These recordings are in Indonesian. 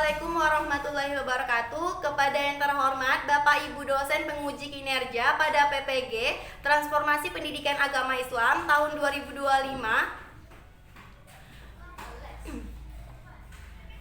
Assalamualaikum warahmatullahi wabarakatuh. Kepada yang terhormat Bapak Ibu dosen penguji kinerja pada PPG Transformasi Pendidikan Agama Islam tahun 2025.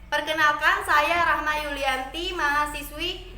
Perkenalkan, saya Rahma Yulianti, mahasiswi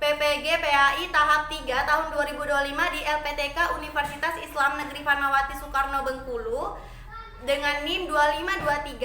PPG PAI tahap 3 tahun 2025 di LPTK Universitas Islam Negeri Fatmawati Soekarno Bengkulu dengan NIM 252399051.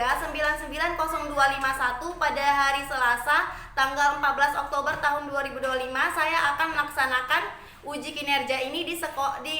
Pada hari Selasa tanggal 14 Oktober tahun 2025 saya akan melaksanakan uji kinerja ini di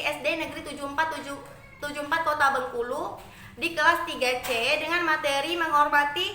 SD Negeri 74 Kota Bengkulu di kelas 3C dengan materi menghormati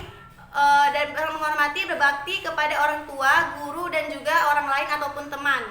berbakti kepada orang tua, guru, dan juga orang lain ataupun teman.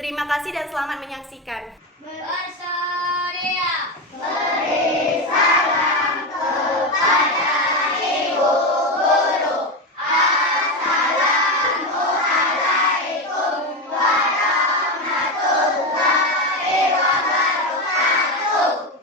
Terima kasih dan selamat menyaksikan. Bersoria, beri salam kepada ibu guru. Assalamualaikum warahmatullahi wabarakatuh.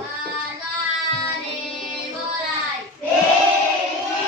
Mari mulai. Bismillahirrahmanirrahim.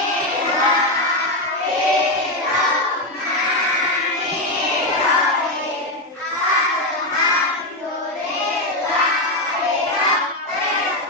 Alhamdulillahirabbil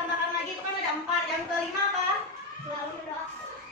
tambahkan lagi, itu kan ada 4. Yang kelima apa? Selalu berdoa.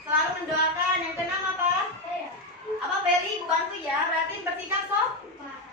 Selalu mendoakan. Yang keenam apa? Apa Feli? Bantu ya. Berarti bersikap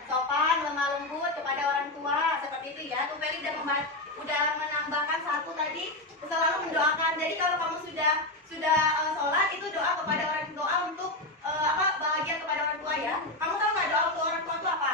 sopan, lemah lembut kepada orang tua. Seperti itu ya. Tuh Feli udah menambahkan 1 tadi. Selalu mendoakan. Jadi kalau kamu sudah sholat itu doa kepada orang tua untuk bahagia kepada orang tua ya. Kamu tahu nggak doa untuk orang tua itu apa?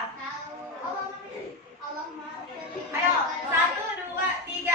Ayo, 1, 2, 3.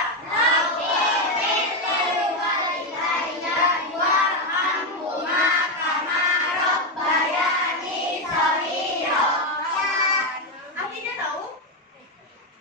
Artinya tahu?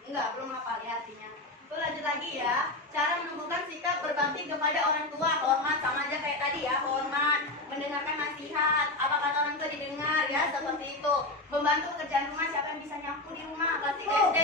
Enggak, belum hafal ya artinya. Tuh lanjut lagi ya. Cara menumbuhkan sikap berbakti kepada orang tua, hormat sama aja kayak tadi ya, hormat, mendengarkan nasihat, apa kata orang tua didengar ya, seperti itu. Membantu pekerjaan rumah, siapa yang bisa nyapu di rumah? Pasti SD.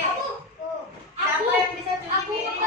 Siapa yang bisa cuci piring?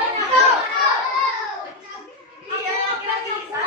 Iya, kira-kira bisa.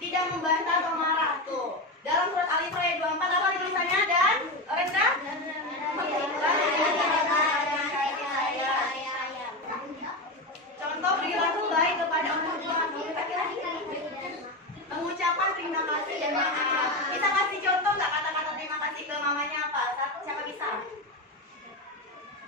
Tidak membantah atau marah tuh. Dalam surat Al-Isra ayat 24 apa tulisannya dan rendah? Contoh perilaku baik kepada orang tua. Mengucapkan terima kasih dan maaf. Kita kasih contoh nggak kata-kata terima kasih ke mamanya apa? Siapa bisa?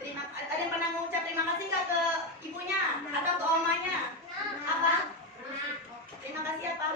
Ada yang pernah mengucap terima kasih nggak ke ibunya atau ke omanya? Apa? Terima kasih apa?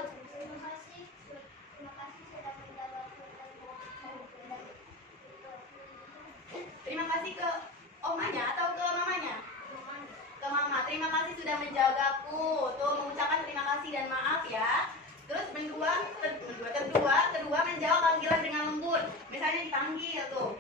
Terima kasih ke omanya atau ke mamanya? Ke mama. Terima kasih sudah menjagaku. Tuh mengucapkan terima kasih dan maaf ya. Terus kedua menjawab panggilan dengan lembut. Misalnya dipanggil tuh.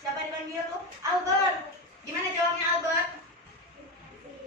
Siapa dipanggil tuh? Albert. Gimana jawabnya Albert?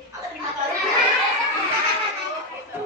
Albert terima kasih. Gitu.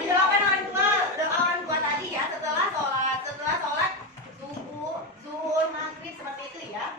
Mendoakan doa orang tua tadi ya setelah sholat subuh, zuhur, maghrib seperti itu ya.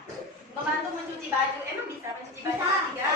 Membantu mencuci baju. Emang bisa mencuci baju? Tidak.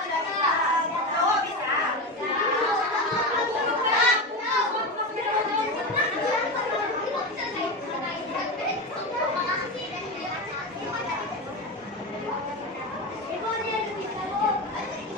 Sudah bisa. Oh bisa.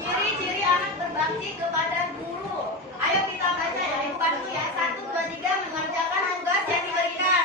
Ciri-ciri anak berbakti kepada guru. Ayo kita baca ya, Ibu bantu ya. 1, 2, 3 mengerjakan tugas yang diberikan.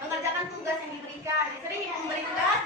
Mengerjakan tugas yang diberikan. Sering Ibu memberi tugas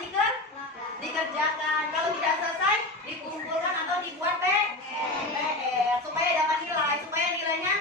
dikerjakan. Kalau tidak selesai dikumpulkan atau dibuat PR supaya dapat nilai, supaya nilainya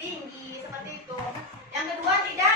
tinggi seperti itu. Yang kedua tidak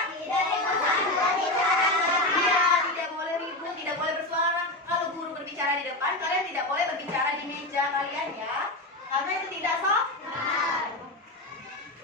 boleh ribut, tidak boleh bersuara. Kalau guru berbicara di depan, kalian tidak boleh berbicara di meja kalian ya, karena itu tidak sopan.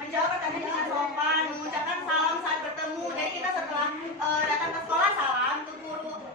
Menjawab pertanyaan dengan sopan, mengucapkan salam saat bertemu. Jadi kita setelah datang ke sekolah salam,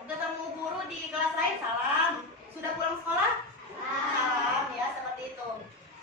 ketemu guru di kelas lain salam, sudah pulang sekolah salam ya, seperti itu.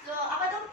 So apa tuh?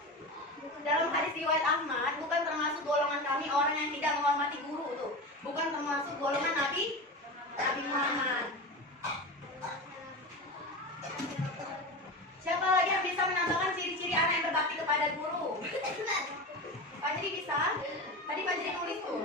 Dalam hadis riwayat Ahmad, bukan termasuk golongan kami orang yang tidak menghormati guru tuh, bukan termasuk golongan Nabi Muhammad. Siapa lagi yang bisa menambahkan ciri-ciri anak yang berbakti kepada guru? Pak Jadi bisa? Tadi Pak Jadi nulis tuh.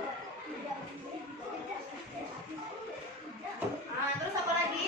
Terus apa lagi?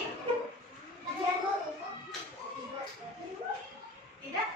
Tidak?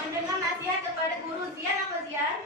Mendengar nasihat kepada guru. Zian apa Zian?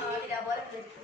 Tidak boleh belajar.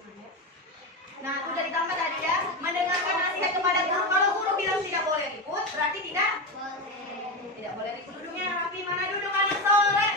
Nah, sudah ditambah tadi ya. Mendengarkan nasihat kepada guru. Kalau guru bilang tidak boleh ribut, berarti tidak boleh ribut. Duduknya rapi. Mana duduk anak soleh?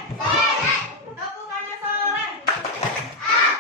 Tepuk anak soleh. Anak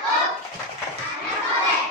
soleh,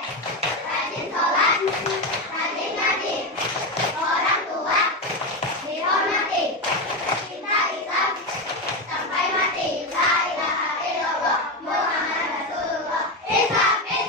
rajin sholat, rajin ngaji, orang tua dihormati, cinta Islam sampai mati. La ilaha illallah Muhammad Rasulullah. Islam, yes.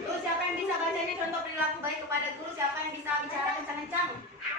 Terus siapa yang bisa bacanya contoh perilaku baik kepada guru? Siapa yang bisa bicara kencang-kencang?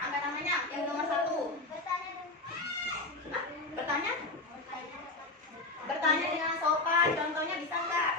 Angkat tangannya yang nomor 1. Bertanya? Bertanya dengan sopan. Contohnya bisa nggak?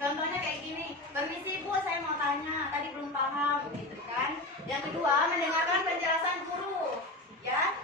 Contohnya kayak gini. Permisi Bu, saya mau tanya. Tadi belum paham, gitu kan? Yang kedua, mendengarkan penjelasan guru. Ya?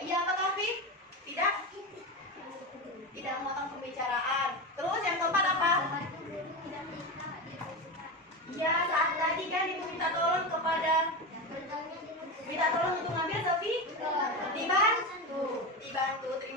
Iya apa Taufik?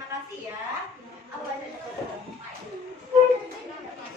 terima kasih ya.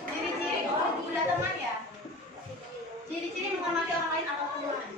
Ciri-ciri udah teman ya. Ciri-ciri menghormati orang lain apa teman?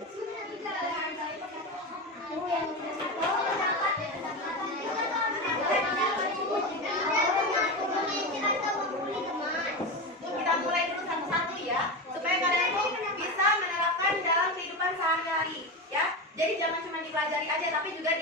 Kita mulai dulu satu-satu ya, supaya kalian tuh bisa menerapkan dalam kehidupan sehari-hari ya. Jadi jangan cuma dipelajari aja, tapi juga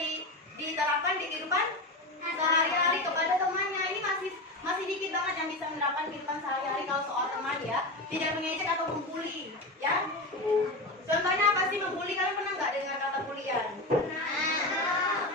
diterapkan di kehidupan sehari-hari kepada temannya. Ini masih dikit banget yang bisa menerapkan kehidupan sehari-hari kalau soal teman ya. Tidak mengejek atau membuli ya. Contohnya apa sih membuli? Kalian pernah nggak dengar kata bulian?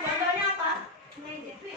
Contohnya apa?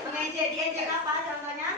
Mengejek, diejek apa contohnya?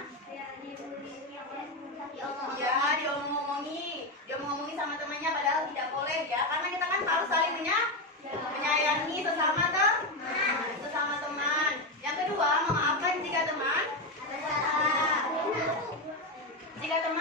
Ya, diomong-omongi sama temannya padahal tidak boleh ya. Karena kita kan harus saling menyayangi sesama teman. Yang kedua, memaafkan jika teman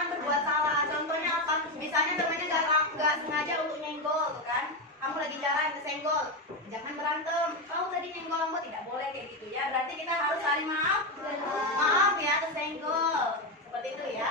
berbuat salah. Contohnya apa? Misalnya temannya nggak sengaja untuk nyenggol, tuh kan? Kamu lagi jalan kesenggol, jangan berantem. Kau tadi nyenggol kamu, tidak boleh kayak gitu ya. Berarti kita harus saling maaf ya, kesenggol. Seperti itu ya.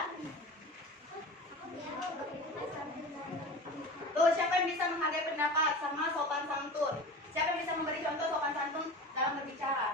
Tuh, siapa yang bisa menghargai pendapat sama sopan santun? Siapa yang bisa memberi contoh sopan santun dalam berbicara?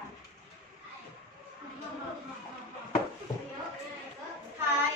Hai,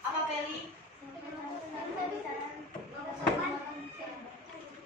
apa Feli?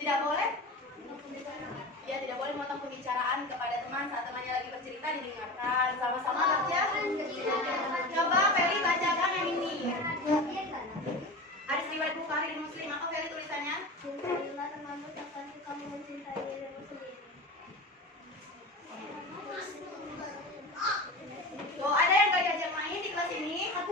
Tidak boleh? Ya, tidak boleh memotong pembicaraan kepada teman saat temannya lagi bercerita, didengarkan sama-sama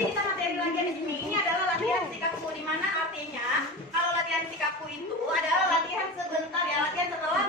nanti kita materi lagi di sini. Ini adalah latihan sikapku, di mana artinya kalau latihan sikapku itu adalah latihan sebentar ya, latihan setelah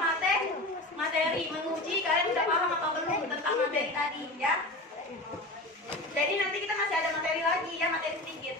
materi menguji kalian sudah paham atau belum tentang materi tadi ya. Jadi nanti kita masih ada materi lagi ya, materi sedikit.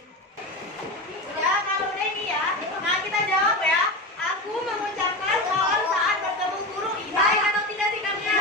Udah, kalau udah ini ya. Nah, kita jawab ya. Aku mengucapkan salam saat bertemu guru. Baik atau tidak sikapnya?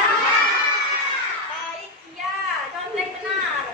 Baik, iya. Contoh yang benar.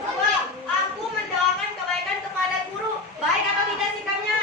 Dua, aku mendoakan kebaikan kepada guru. Baik atau tidak sikapnya?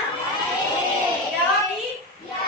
Jawab iya.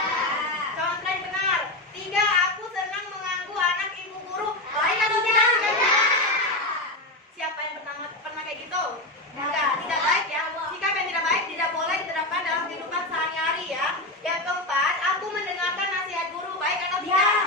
Contoh yang benar. Tiga, aku senang mengganggu anak ibu guru. Baik atau tidak sikapnya? Siapa yang pernah kayak gitu? Tidak baik ya. Sikap yang tidak baik tidak boleh diterapkan dalam kehidupan sehari-hari ya. Yang keempat, aku mendengarkan nasihat guru. Baik atau tidak?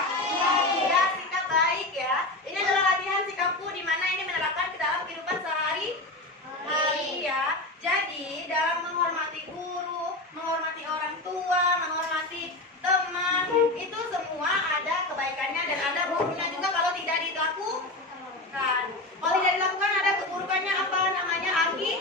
Ya, sikap baik ya. Ini adalah latihan sikapku di mana ini menerapkan ke dalam kehidupan sehari-hari ya. Jadi dalam menghormati guru, menghormati orang tua, menghormati teman, itu semua ada kebaikannya dan ada buruknya juga kalau tidak dilakukan. Kalau tidak dilakukan ada keburukannya, apa namanya? Ini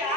ya.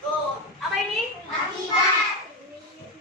Tuh, apa ini?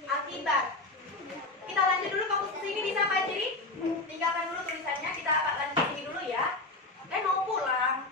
Akibat. Kita lanjut dulu fokus ke sini, bisa Pak Jiri? Tinggalkan dulu tulisannya, kita lanjut ke sini dulu ya. Mau pulang.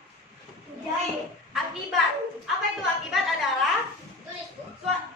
Jadi, akibat. Apa itu akibat? Adalah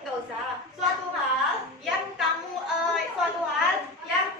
nggak usah. Suatu hal yang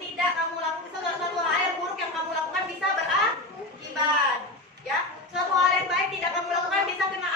tidak kamu lakukan, suatu hal yang buruk yang kamu lakukan bisa berakibat. Ya, suatu hal yang baik tidak kamu lakukan bisa kena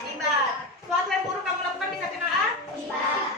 akibat. Suatu yang buruk kamu lakukan bisa kena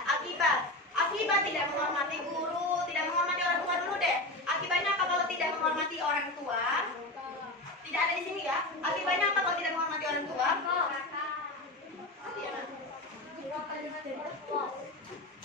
akibat. Akibat tidak menghormati guru, tidak menghormati orang tua dulu deh. Akibatnya apa kalau tidak menghormati orang tua? Tidak ada di sini ya. Akibatnya apa kalau tidak menghormati orang tua?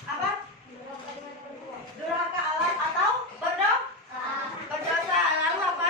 Apa? Durhaka Allah atau berdosa. Lalu apa?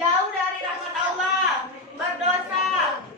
Jauh dari rahmat Allah, berdosa,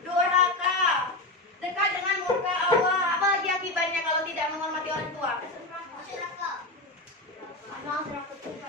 durhaka, dekat dengan murka Allah. Apa lagi akibatnya kalau tidak menghormati orang tua?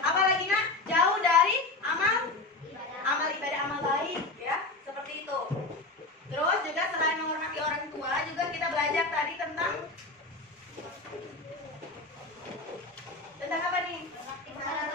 Apa lagi nak? Jauh dari amal ibadah, amal baik ya, seperti itu. Terus juga selain menghormati orang tua, juga kita belajar tadi tentang apa nih? Nah,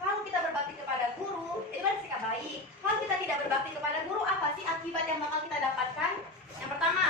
kalau kita berbakti kepada guru, itu kan sikap baik. Kalau kita tidak berbakti kepada guru, apa sih akibat yang bakal kita dapatkan? Yang pertama,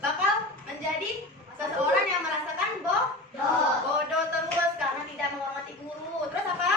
bakal menjadi seseorang yang merasakan bodoh terus karena tidak menghormati guru. Terus apa?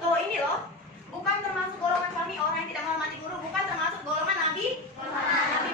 Tuh ini loh, bukan termasuk golongan kami orang yang tidak menghormati guru, bukan termasuk golongan Nabi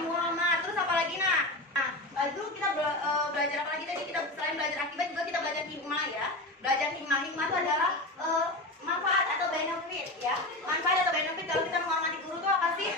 Muhammad. Terus apa lagi nak? Nah, lalu kita belajar apa lagi tadi? Kita selain belajar akibat juga kita belajar hikmah ya. Belajar hikmah itu adalah manfaat atau benefit ya. Manfaat atau benefit kalau kita menghormati guru itu apa sih?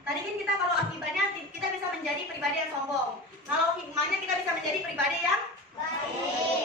Tadi kan kita kalau akibatnya kita bisa menjadi pribadi yang sombong. Kalau hikmahnya kita bisa menjadi pribadi yang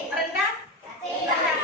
rendah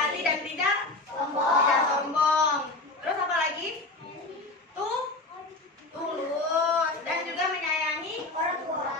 hati dan tidak sombong. Terus apa lagi? Tulus dan juga menyayangi orang tua.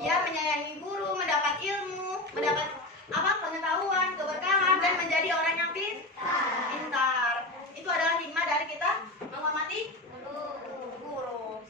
Ya, menyayangi guru, mendapat ilmu, mendapat pengetahuan, keberkahan dan menjadi orang yang pintar. Itu adalah hikmah dari kita menghormati guru.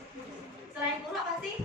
Selain guru apa sih?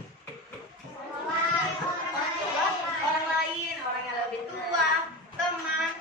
Orang lain, orang yang lebih tua, teman,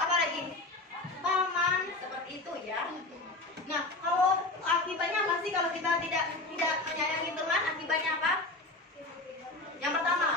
apa lagi? Paman, seperti itu ya. Nah, kalau akibatnya apa sih kalau kita tidak menyayangi teman? Akibatnya apa? Yang pertama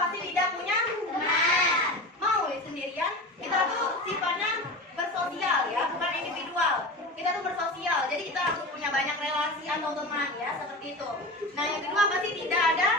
pasti tidak punya teman. Mau sendirian? Kita tuh sifatnya bersosial ya, bukan individual. Kita tuh bersosial, jadi kita harus punya banyak relasi atau teman ya, seperti itu. Nah, yang kedua pasti tidak ada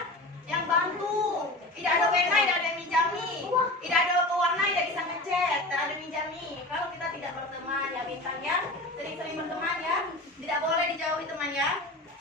yang bantu, tidak ada pena, tidak ada yang minjami, tidak ada pewarna, tidak bisa ngecat, tidak ada minjami. Kalau kita tidak berteman ya bintang ya, sering-sering berteman ya, tidak boleh dijauhi teman ya.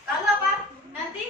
Lalu apa? Nanti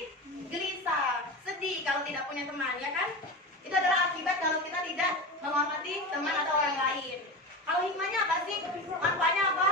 gelisah, sedih kalau tidak punya teman ya kan? Itu adalah akibat kalau kita tidak menghormati teman atau orang lain. Kalau hikmahnya apa sih? Manfaatnya apa?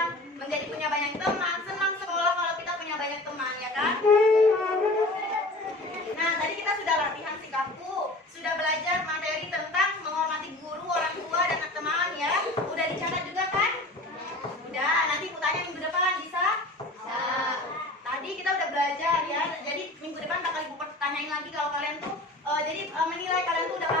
jadi menilai kalian tuh udah